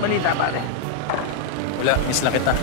balita, pare? Wala, miss lang kita.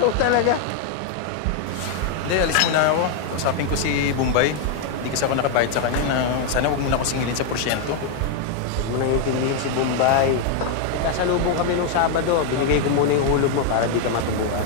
Oo talaga. Hindi, alis muna ako. Usapin ko si Bombay. Hindi kasi ako nakabayad sa kanya na sana huwag muna ako singilin sa porsyento. Huwag mo nang intindihin si Bombay. Kasalubong kami nung Sabado. Binigay ko muna yung hulog mo para di ka matubuan.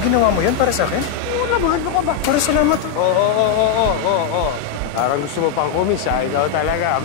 Ginawa mo yan para sa akin? Oo naman, ano ka ba? Para salamat. Oo. Parang gusto mo pang kumis, ha? Ikaw talaga.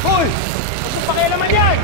Hoy! Huwag mo pakialaman yan!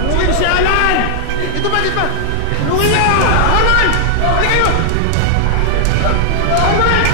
Tulungin si Alan! Dito ba? Tulungin niya! Arman! Hali kayo! Arman!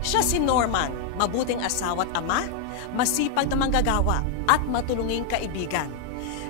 Siya si Norman, mabuting asawa at ama, masipag na manggagawa at matulunging kaibigan.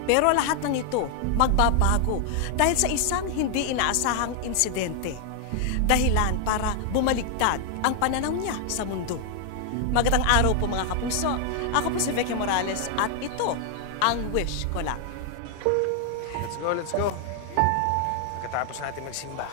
Pero lahat ng ito magbabago dahil sa isang hindi inaasahang insidente. Dahilan para bumaligtad ang pananaw niya sa mundo. Magandang araw po mga kapuso. Ako po si Vicky Morales at ito ang Wish Ko Lang. Let's go. Pagkatapos natin magsimba,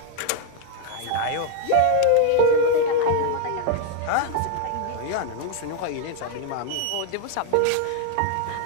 kain tayo. Ha? Ayan, anong gusto nyo kainin? Sabi ni Mami. Oo, di ba sabi niya,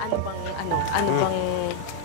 ano bang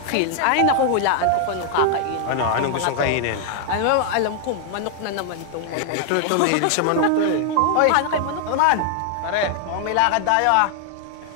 feel? Ay, nakuhulaan ko kung anong kakainin. Anong gustong kainin? Alam ko, manok na naman itong manok. Ito, mahilig sa manok to eh. Hoy! Paano kayo manok? Naman! Pare, mukhang may lakad tayo ah.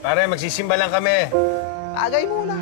Pare, magsisimba lang kami. Tagay muna.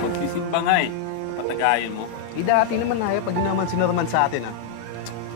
Magsisimba nga eh. Patagayan mo. Dati naman na pag yun naman sinurman sa atin ah.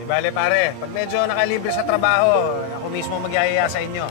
Di bale, pare, pag medyo nakalibre sa trabaho, ako mismo magyayaya sa inyo.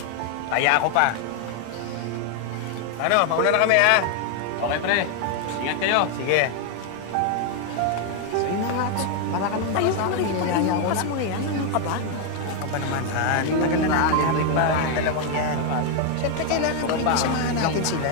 Kaya ako pa. Ano, mauna na kami ha? Okay, pre. Ingat kayo. Sige. Sa'yo na nga. Para ka nang baka sa akin. Niyaya ko na. Mo na yan, ano ka ba? Ako ba naman, Han? Tagal na natin pa yung dalawang yan. Siyempre, kailangan ko rin samahan natin sila.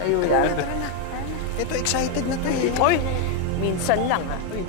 Kayo yan. Tara na. Ito, excited na to eh. Hoy! Minsan lang ha. Uy.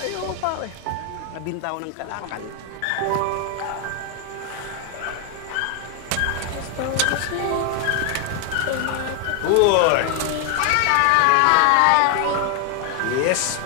Ayaw pare. Nabinta ko ng kalakal. Uy! Yes.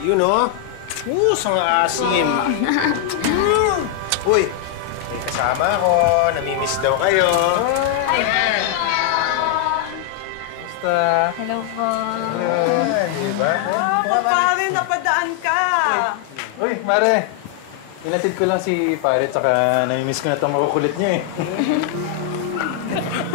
Yun o. Ang asim. Uy, may kasama ako. Namimiss daw kayo. Basta. Hello po. Di ba? Pare, napadaan ka. Uy, Mare. Inatid ko lang si Pare, tsaka namimiss ko na itong makukulit niya eh.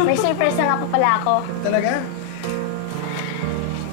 May surprise na nga po pala ako. Talaga?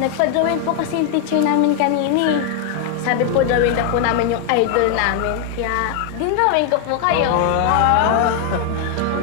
Nagpa-drawing po kasi yung teacher namin kanina eh. Sabi po, drawing na po namin yung idol namin. Kaya, dinrawing ko po kayo.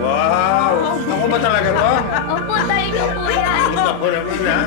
Wow! Ako ba talaga to? Opo, tayo ko po yan. Ako naman ha?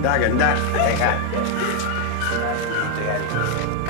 Ganda. Teka. Dito yan.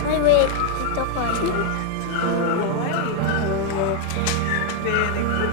Ay, wait. Ito po. Very good.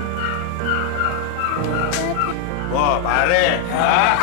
Wow, pare! Ha?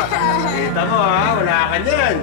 Kita mo ha? Wala ka niyan.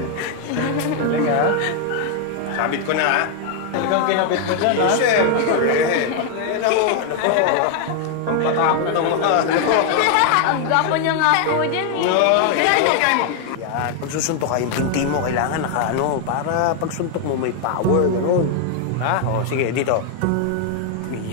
Talaga? Sabit ko na ha? Talagang kinabit mo dyan, ha? Siyempre. Yan ako. Ang patakot ng mga Ang gwapo niya nga po dyan eh. Yan, pag susuntok ka, yung binti mo, kailangan para pag suntok mo may power, gano'n. Ha? O, sige, dito.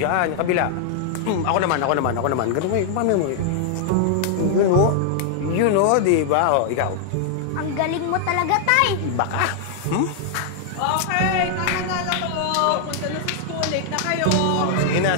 Yan, yung kabila. Ako naman. Ganun mo eh, paano mo eh? Yun o, di ba? O, ikaw. Ang galing mo talaga, Tay. Baka. Okay, nanganala ko. Punta na sa school. Late na kayo.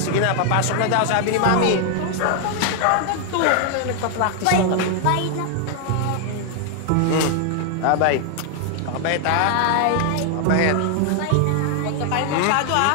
Sige na. Papasok na daw, sabi ni Mami. Kamusta pa kami sa agad to? Nagpa-practice lang kami. Bye lang po. Bye. Makabait, ha? Bye. Makabait. Bye na. Huwag na tayo masyado ha.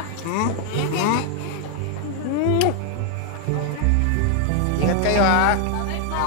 Ingat kayo, ha? Bye po.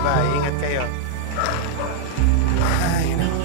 Bye. Ingat kayo. Ay, naku.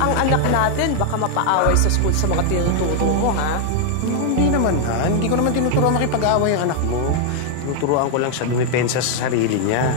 Ang anak natin, baka mapaaway sa school sa mga tinuturo mo, ha? Hindi naman, ha? Hindi ko naman tinuturuan makipag-away ang anak mo. Tinuturuan ko lang siya dumipensa sa sarili niya.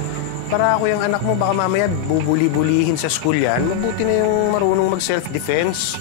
Para ako yung anak mo, baka mamaya bubuli-bulihin sa school yan. Mabuti na yung marunong mag-self-defense.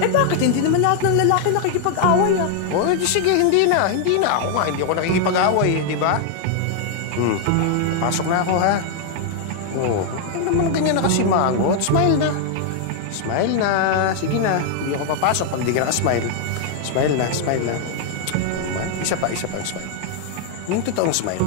Eh bakit? Hindi naman lahat ng lalaki nakikipag-away ah. O, sige, hindi na. Ako nga, hindi ako nakikipag-away, di ba? Pasok na ako, ha? Oo. Ano naman ganyan na kasi mangot? Smile na. Smile na. Sige na. Hindi ako papasok pag di ka nakasmile. Smile na. Isa pa ang smile. Yung totoong smile.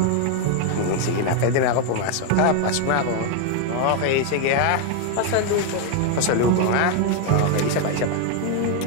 Sige na, pwede na ako pumasok. Ha, pasok na ako. Okay, sige, ha? Pasalubong, ha? Okay, isa pa.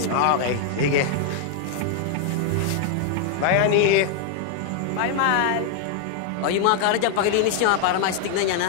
Okay, sige. Bye, honey. Bye, Mal. O, yung mga kara dyan, pakilinis nyo ha, para ma-stick na yan ha.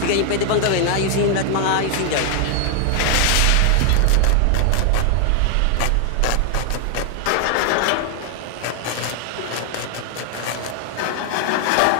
Sige, yung pwede bang gawin ha? Ayusin yung lahat mga ayusin dyan.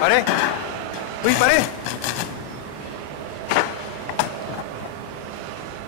Pare! Uy, pare!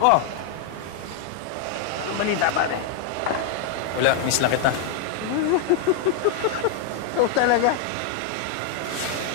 Oh! Ang balita, pare. Wala, miss lang kita. Ikaw talaga.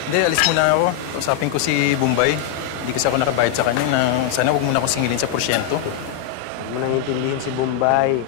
Hindi, alis muna ako. Usapin ko si Bombay. Hindi kasi ako nakabayad sa kanya na sana huwag muna akong singilin sa porsyento. Huwag mo nang intindihin si Bombay.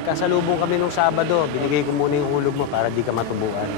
Nagkasalubong kami nung Sabado. Binigay ko muna yung hulog mo para di ka matubuan.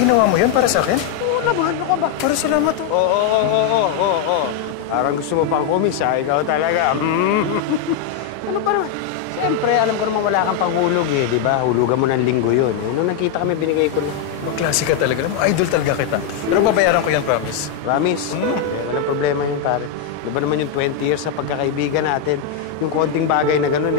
Ginawa mo yun para sa akin? Oo naman, ano ka ba? Para salamat to. Oo. Parang gusto mo pang kumisa, ikaw talaga. Ano pa naman? Siyempre, alam ko naman wala kang panghulog eh, di ba? Hulugan mo ng linggo yun. Nung nakita kami, binigay ko na. Klase ka talaga. Idol talaga kita. Pero babayaran ko yan, promise. Promise? Walang problema yun, pare. Di ba naman yung 20 years sa pagkakaibigan natin? Yung konting bagay na gano'n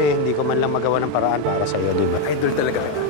eh, hindi ko man lang magawa ng paraan para sa'yo, di ba? Idol talaga kita.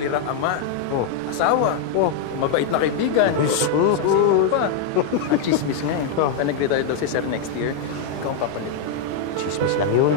Ulirang ama. Oh. Asawa. Oh. Mabait na kaibigan. Sino pa? Ang chismis nga eh. Oh. Pag nag-retire daw si Sir next year, ikaw ang papalit. Chismis lang yun.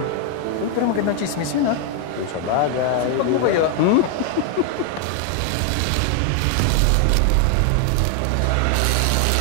Oh, pero magandang chismis yun, ha? Yung sa bagay. Pag mo kayo.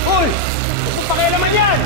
Hoy! Ano pakialaman yan?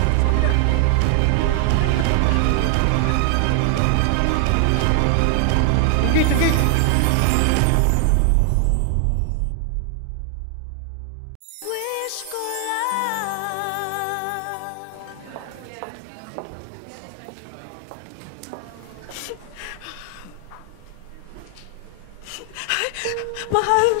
Mahal!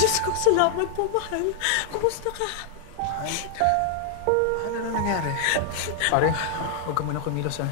Diyos ko, salamat po, mahal. Kumusta ka? Ano na nangyari? Pare, huwag ka muna kumilos, ha?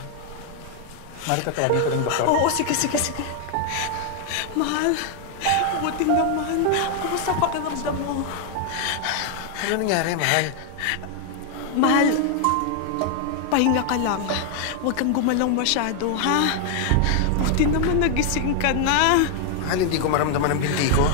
Mari, tatawagin ko ng doktor. Oo, sige. Mahal, buti naman. Kumusta pakiramdam mo? Ano nangyari, mahal? Mahal, pahinga ka lang. Huwag kang gumalaw masyado, ha? Buti naman nagising ka na. Mahal, hindi ko maramdaman ang binti ko.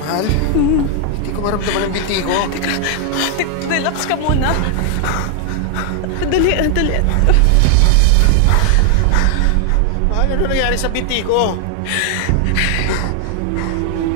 Mahal, hindi ko maramdaman ang binti ko. Teka, relax ka muna. Dali. Mahal, ano nangyari sa binti ko?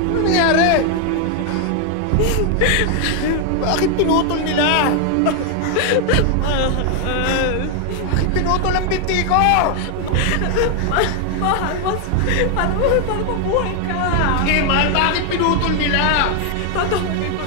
Ano nangyari? Bakit pinutol nila? Bakit pinutol ang binti ko? Mahal, para mabuhay ka. Sige, mahal, bakit pinutol nila? Tatawagin ko.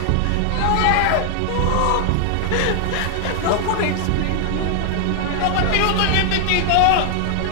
Napaka-explain. Bakit pinutol niyo yung binti ko?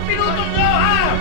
Pinutol niyo, ha?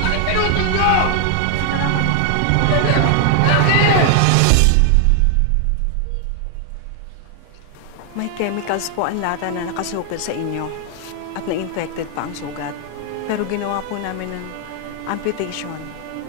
Bakit pinutol niyo? Bakit? May chemicals po ang lata na nakasukil sa inyo at na-infected pa ang sugat. Pero ginawa po namin ng amputation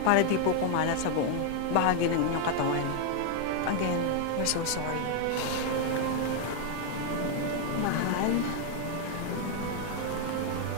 para di po pumalat sa buong bahagi ng inyong katawan. Again, we're so sorry. Mahal,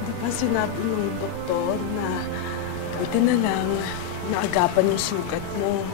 di ba sinabi ng doktor na buti na lang naagapan yung sugat mo.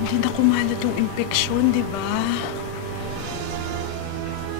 Hindi na kumalat yung infeksyon, di ba?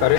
Pare,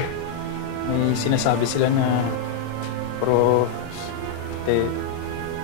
May sinasabi sila na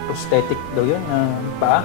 prosthetic daw yun, na paa.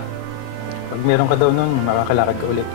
Pag meron ka daw nun, makakalakad ka ulit.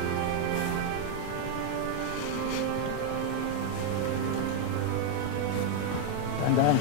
Tandaan.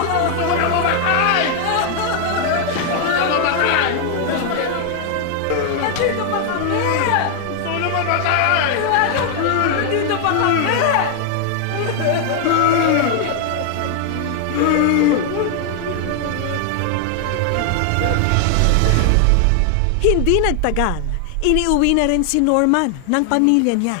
Hindi nagtagal, iniuwi na rin si Norman ng pamilya niya.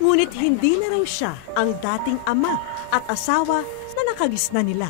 Ngunit hindi na raw siya ang dating ama at asawa na nakagisna nila.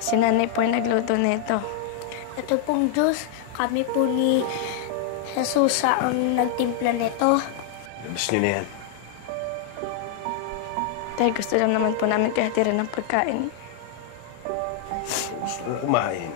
Si nanay po yung nagluto nito. Ito pong juice, kami po ni Jesus ang nagtimpla nito. Labas nyo na yan. Dahil gusto lang naman po namin kahatiran ng pagkain. Gusto kong kumain.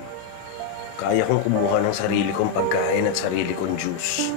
Kaya kong kumuha ng sarili kong pagkain at sarili kong juice.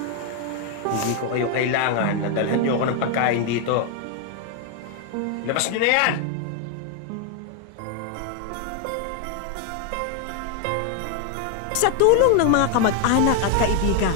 Hindi ko kayo kailangan na dalhan nyo ako ng pagkain dito. Labas nyo na yan! Sa tulong ng mga kamag-anak at kaibigan,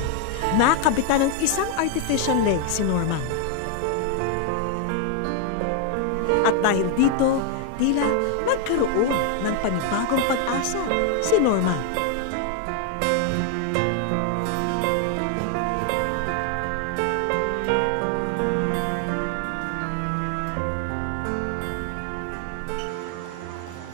nakabitan ng isang artificial leg si Norman. At dahil dito, tila nagkaroon ng panibagong pag-asa si Norman.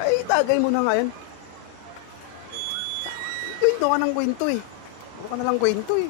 Ay, tagay mo na nga yan. Kwento ka ng kwento eh. Ano ka nalang kwento eh.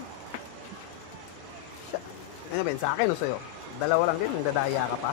Ano Ben, sa akin o sa'yo? Dalawa lang din, nang dadaya ka pa.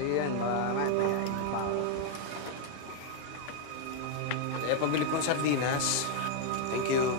Ayan, mamaya, dayain pa ako. Pabili kong sardinas. Thank you.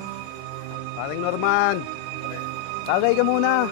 Paring Norman, tagay ka muna.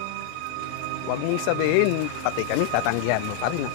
Huwag mong sabihin, pati kami tatanggihan mo pa rin ah.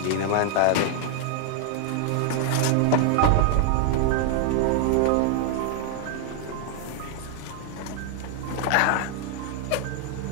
Hindi naman, pare.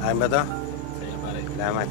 Ayan ba to? Sa'yo, pare. Salamat.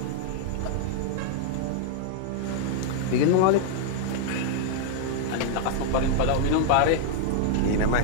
Bigyan mo nga ulit. Anong lakas mo pa rin pala uminom, pare? Hindi naman.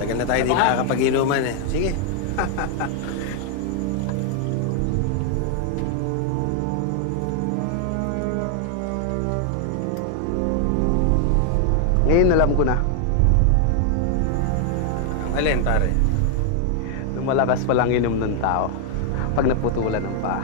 Tagal na tayo di nakakapag-inuman eh. Sige. Ngayon alam ko na. Ang alin, pare? Lumalakas palang inom ng tao pag naputulan ng paa.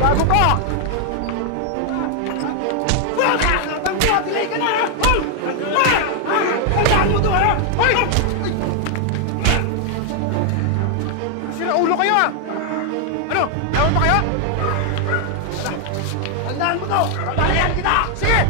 Bago ka! Baka! Tanggo! Delay ka na! Tandaan mo to, ha? Hoy! Sira ulo kayo, ha? Ano? Ewan pa kayo? Tandaan mo to! Babalayan kita! Sige!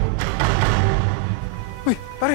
Uy, pare!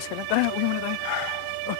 Sige lang, tara, uwi muna tayo. Oh.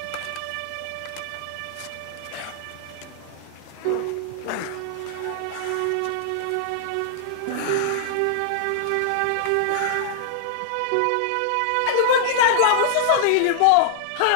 Ano bang ginagawa mo sa sarili mo? Ha?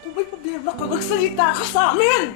Kung may problema ka, magsalita ka sa amin!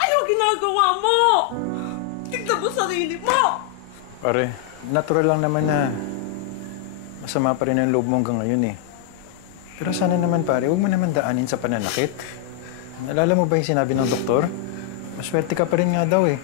Ano ang ginagawa mo? Tignan mo sarili mo! Pare, natural lang naman na masama pa rin ang loob mo hanggang ngayon eh. Pero sana naman pare, huwag mo naman daanin sa pananakit. Nalala mo ba yung sinabi ng doktor? Maswerte ka pa rin nga daw eh.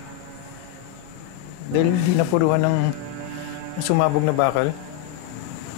Dahil hindi napuruhan ng sumabog na bakal.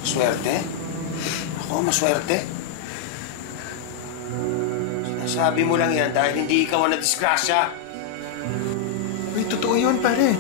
Maswerte? Ako, maswerte? Sinasabi mo lang yan dahil hindi ikaw ang nadisgrasya. Uy, totoo yun pare.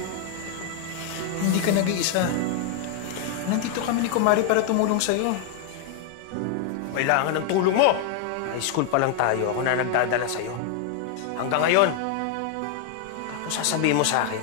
Hindi ka nag-iisa. Nandito kami ni Kumari para tumulong sa'yo. Kailangan ng tulong mo! High school pa lang tayo, ako na nagdadala sa'yo. Hanggang ngayon. Tapos sasabihin mo sa akin,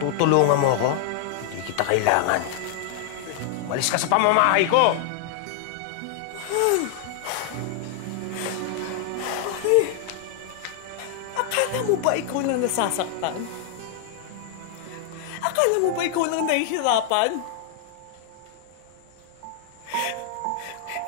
tutulungan mo ako? Hindi kita kailangan. Umalis ka sa pamamahay ko! ba ikaw lang nasasaktan? Akala mo ba ikaw lang nahihirapan?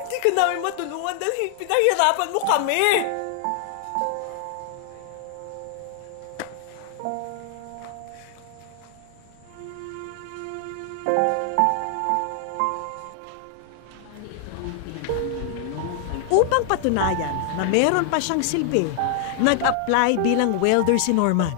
Hindi ka namin matulungan dahil pinahirapan mo kami! Upang patunayan na meron pa siyang silbi, nag-apply bilang welder si Norman.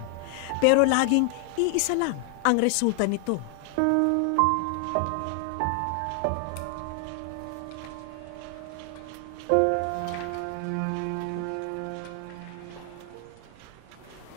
Pero laging iisa lang ang resulta nito.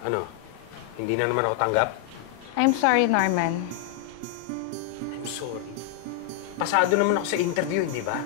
Ano? Hindi na naman ako tanggap? I'm sorry, Norman. I'm sorry. Pasado naman ako sa interview, hindi ba?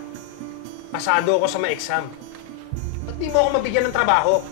Pasado ako sa mga exam. Ba't di mo ako mabigyan ng trabaho?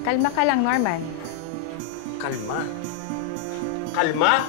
Kalma ka lang, Norman. Kalma? Kalma?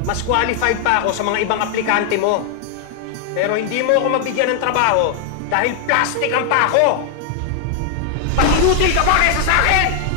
Mas qualified pa ako sa mga ibang aplikante mo. Pero hindi mo ako mabigyan ng trabaho dahil plastic ang pako! Pag-inutil ka ba kaysa sa akin?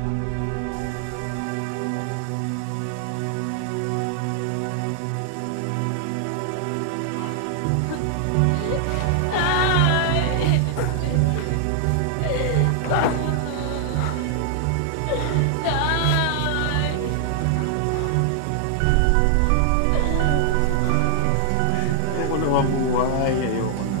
mabuhay. Ayoko na.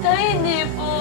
Tay, hindi po.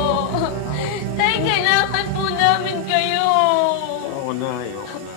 Tay, kailangan po namin kayo. Ayoko na, ayoko na.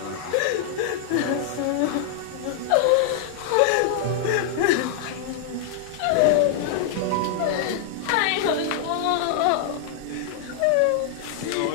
Ayun po.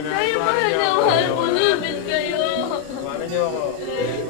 Tay, mahal na mahal po namin kayo. Iwanan niyo ako.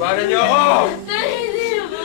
Iwanan niyo ako! Tay, hindi po.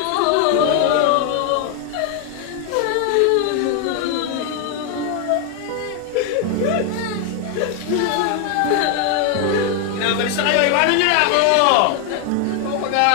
Pinakalis na kayo! Iwanan niyo na ako! Ako maga!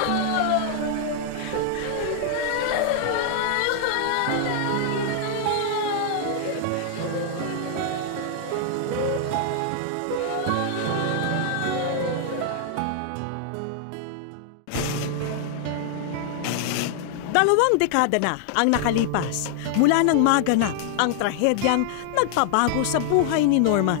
Dalawang dekada na ang nakalipas mula nang maganap ang trahedyang nagpabago sa buhay ni Norman.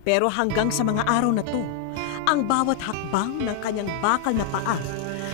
Pero hanggang sa mga araw na to, ang bawat hakbang ng kanyang bakal na paa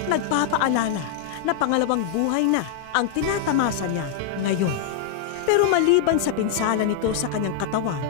Nagpapaalala na pangalawang buhay na ang tinatamasa niya ngayon. Pero maliban sa pinsala nito sa kanyang katawan,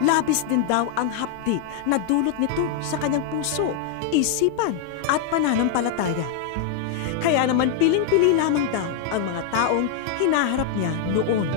labis din daw ang hapdi na dulot nito sa kanyang puso, isipan at pananampalataya. Kaya naman piling-pili lamang daw ang mga taong hinaharap niya noon.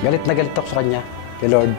Galit na galit ako sa kanya, kay Lord.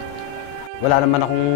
Wala naman akong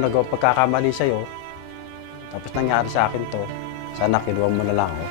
nagawang pagkakamali sa'yo. Tapos nangyari sa akin to. Sana kinuha mo na lang ako.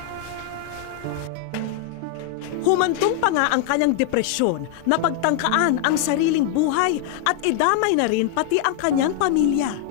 Humantong pa nga ang kanyang depresyon na pagtangkaan ang sariling buhay at idamay na rin pati ang kanyang pamilya.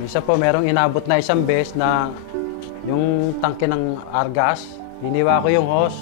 Minsan po, merong inabot na isang beses na yung tangke ng argas, hiniwa ko yung hose.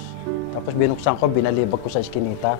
Tapos binuksan ko, binalibag ko sa iskinita.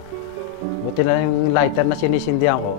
Buti na yung lighter na sinisindihan ko,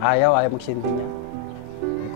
ayaw magsindi niya.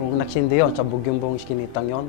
Kung nagsindi yun, sabog yung buong iskinitang yun.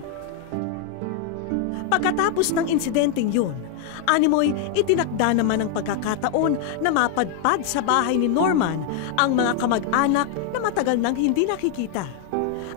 Pagkatapos ng insidenteng yun, animoy itinakda naman ang pagkakataon na mapadpad sa bahay ni Norman ang mga kamag-anak na matagal nang hindi nakikita.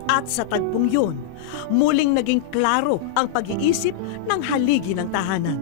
At sa tagpong yun, muling naging klaro ang pag-iisip ng haligi ng tahanan.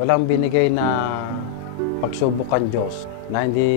Walang binigay na pagsubok ang Diyos na hindi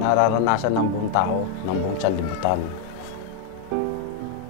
nararanasan ng buong tao, ng buong sanlibutan.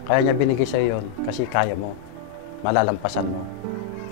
Kaya niya binigay sa yun kasi kaya mo, malalampasan mo,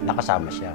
nakasama siya.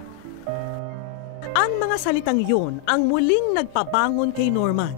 Ang mga salitang yun ang muling nagpabangon kay Norman.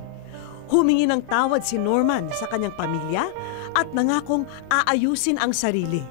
Humingi ng tawad si Norman sa kanyang pamilya at nangakong aayusin ang sarili.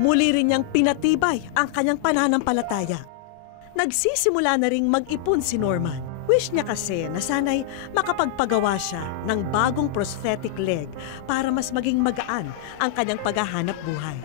Muli rin niyang pinatibay ang kanyang pananampalataya. Nagsisimula na ring mag-ipon si Norman. Wish niya kasi na sana'y makapagpagawa siya ng bagong prosthetic leg para mas maging magaan ang kanyang paghahanap buhay.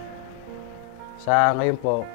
Sa ngayon po,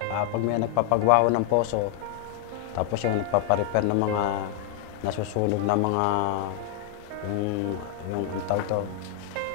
pag may nagpapagawa ng poso, tapos yung nagpaparepair ng mga nasusunog na mga yung tawag to,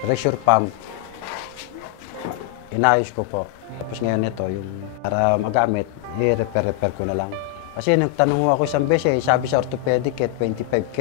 pressure pump, inayos ko po. Tapos ngayon ito, yung para magamit, i-repair ko na lang. Kasi nagtanong ako isang beses, sabi sa orthopedic, 25K.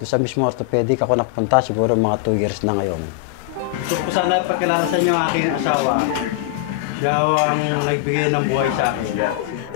Doon sa mismo orthopedic ako napunta, siguro mga 2 years na ngayon. Gusto ko sana pagkilala sa inyo ang aking asawa. Siya ang nagbigay ng buhay sa akin.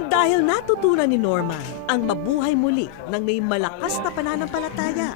Dahil natutunan ni Norman ang mabuhay muli ng may malakas na pananampalataya,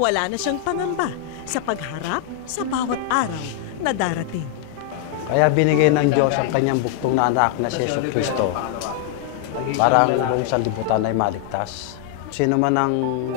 wala na siyang pangamba sa pagharap sa bawat araw na darating. Kaya binigay ng Diyos ang kanyang buktong na anak na si Jesucristo para ang buong sanlibutan ay maligtas. Sino man ang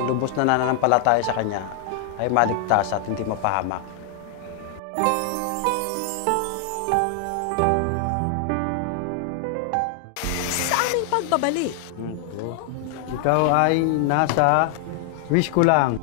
lubos na nananampalataya sa kanya ay maligtas at hindi mapahamak. Sa aming pagbabalik, ikaw ay nasa wish ko lang.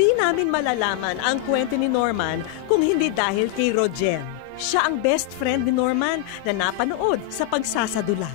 hindi namin malalaman ang kwento ni Norman kung hindi dahil kay Rogel. Siya ang best friend ni Norman na napanood sa pagsasadula.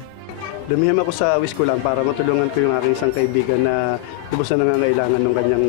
Dumihim ako sa wish ko lang para matulungan ko yung aking isang kaibigan na lubos na nangangailangan ng kanyang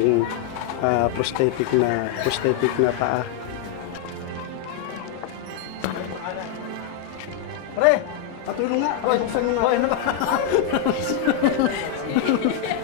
prosthetic na paa. Pre, patulong nga. Buksan mo nga. Ano ba?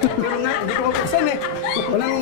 Patulong nga. Hindi ko mabuksan eh. Walang...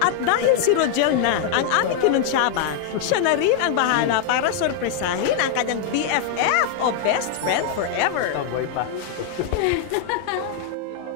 At dahil si Rogel na ang aming kinunsyaba, siya na rin ang bahala para sorpresahin ang kanyang BFF o best friend forever. Taboy pa.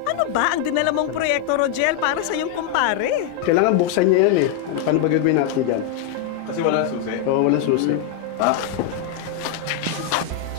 Ano ba ang dinala mong proyekto, Rogel, para sa iyong kumpare? Kailangan buksan niya yan eh. Paano ba gagawin natin dyan? Kasi walang susi? Oo, walang susi.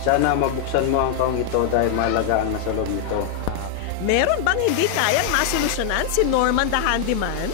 Sana mabuksan mo ang kaong ito dahil mahalaga ang nasa loob nito. Meron bang hindi kayang masolusyonan si Norman the Handyman?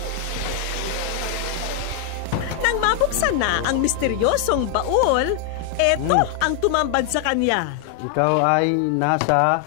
Nang mabuksan na ang misteryosong baul, eto ang tumambad sa kanya. Ikaw ay nasa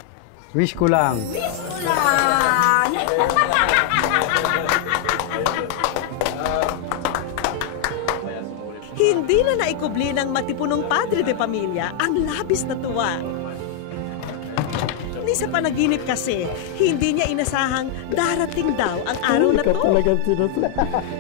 wish ko lang. Wish ko lang! Hindi na naikubli ng matipunong padre de pamilya ang labis na tuwa. Ni sa panaginip kasi, hindi niya inasahang darating daw ang araw na to.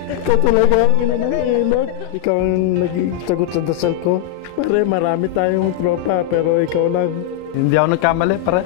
Ikaw talaga ang ina ng ilog. Ikaw ang naging sagot sa dasal ko. Pare, marami tayong tropa, pero ikaw lang Hindi ako nagkamali, pare.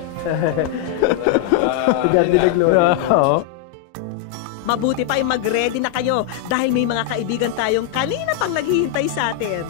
Dinig Oo. Mabuti pa ay mag-ready na kayo dahil may mga kaibigan tayong kanina pang naghihintay sa atin.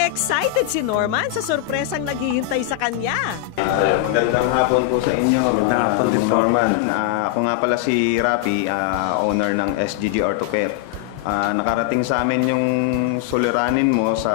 Excited si Norman sa sorpresang naghihintay sa kanya. Magandang hapon po sa inyo. Magandang hapon din po. Norman. Ako nga pala si Rapi, owner ng SGG Orthopet. Nakarating sa amin yung suliranin mo sa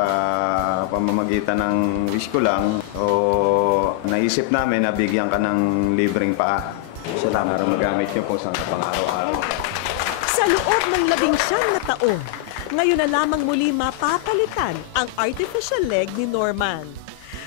pamamagitan ng wish ko lang. So, naisip namin na bigyan ka ng libreng paa. Salamat. Para magamit nyo po sa pang-araw-araw. Sa loob ng 19 na taon, ngayon na lamang muli mapapalitan ang artificial leg ni Norman.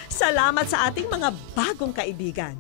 Salamat sa ating mga bagong kaibigan.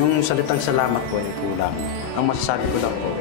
Yung salitang salamat po ay kulang. Ang masasabi ko lang po,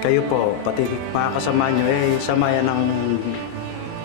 kayo po, pati mga kasama nyo, samayan ng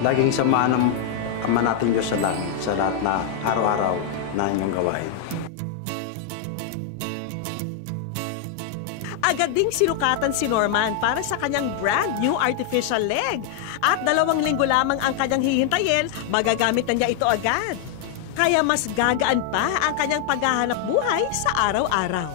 laging samahan ng Ama natin Diyos sa langit sa lahat na araw-araw na inyong gawain. Agad ding sinukatan si Norman para sa kanyang brand new artificial leg. At 2 linggo lamang ang kanyang hihintayin, magagamit na niya ito agad. Kaya mas gagaan pa ang kanyang paghahanap buhay sa araw-araw.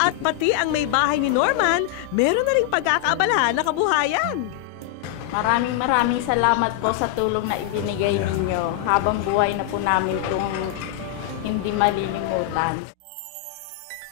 At pati ang may bahay ni Norman, meron na ring pagkakaabalahan na kabuhayan. Maraming salamat po sa tulong na ibinigay ninyo. Habang buhay na po namin itong hindi malilimutan.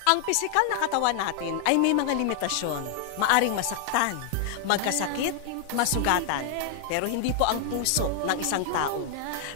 Ang pisikal na katawan natin ay may mga limitasyon. Maaring masaktan, magkasakit, masugatan. Pero hindi po ang puso ng isang tao.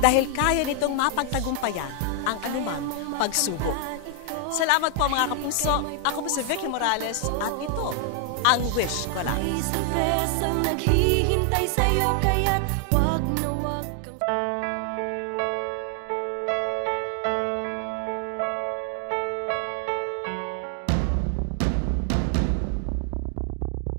Dahil kaya nitong mapagtagumpayan ang anumang pagsubok. Salamat po mga kapuso. Ako po si Vicky Morales at ito ang Wish Ko Lang. Isang presang naghihintay sa'yo kaya't